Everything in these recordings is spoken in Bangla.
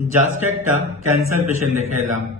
জাস্ট একটা ক্যান্সার পেশেন্ট দেখে এলাম।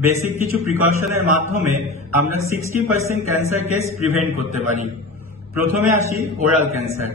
বেসিক কিছু প্রিকশনের মাধ্যমে আমরা 60% ক্যান্সার কেস প্রিভেন্ট করতে পারি। প্রথমে আসি oral cancer.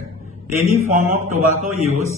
Any form of tobacco use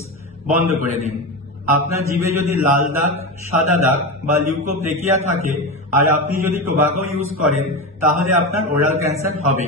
বন্ধ করে দিন। আপনার জিভে যদি লাল দাগ, সাদা দাগ বা লিউকোপ্লেকিয়া থাকে আর আপনি যদি টোবাকো ইউজ করেন তাহলে আপনার ওরাল ক্যান্সার হবে।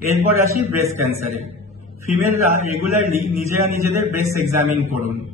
এরপর আসি ব্রেস্ট ক্যান্সারে। ফিমেলরা রেগুলারলি নিজেরা নিজেদের ব্রেস্ট এক্সামিন করুন।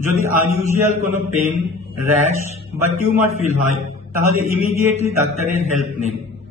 যদি আনইউজুয়াল কোনো পেন, র্যাশ বা টিউমার ফিল হয় তাহলে ইমিডিয়েটলি ডাক্তারের হেল্প নিন।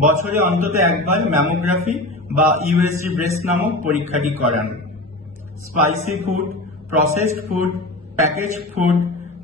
বছরে অন্তত একবার ম্যামোগ্রাফি বা ইউএসজি ব্রেস্ট নামক পরীক্ষাটি করান। Spicy food, processed food, package food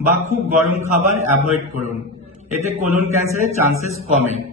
বা খুব গরম খাবার অ্যাভয়েড করুন। এতে কোলন ক্যান্সারের চান্সেস কমে।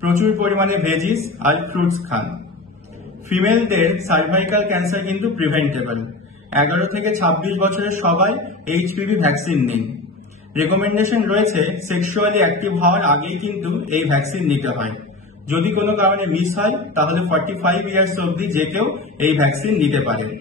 প্রচুর পরিমাণে ভেজিস আর ফ্রুটস খান। ফিমেলদের সার্ভাইকাল ক্যান্সার কিন্তু প্রিভেন্টেবল। 11 থেকে 26 বছরের সবাই এইচপিভি ভ্যাকসিন নিন। রেকমেন্ডেশন রয়েছে সেক্সুয়ালি অ্যাক্টিভ হওয়ার আগেই কিন্তু এই ভ্যাকসিন নিতে হয়। যদি কোনো কারণে মিস হয় তাহলে 45 ইয়ার্স অবধি যে কেউ এই ভ্যাকসিন নিতে পারে।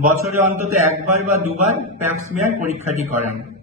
বছরে অন্তত একবার বা দুবার প্যাপস্মিয়ার পরীক্ষাটি করান।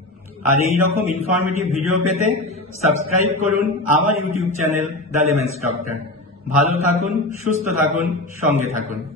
আর এই রকম ইনফরমেটিভ ভিডিও পেতে সাবস্ক্রাইব করুন আমার ইউটিউব চ্যানেল দ্য লেমেন্স ডক্টর। ভালো থাকুন, সুস্থ থাকুন, সঙ্গে থাকুন।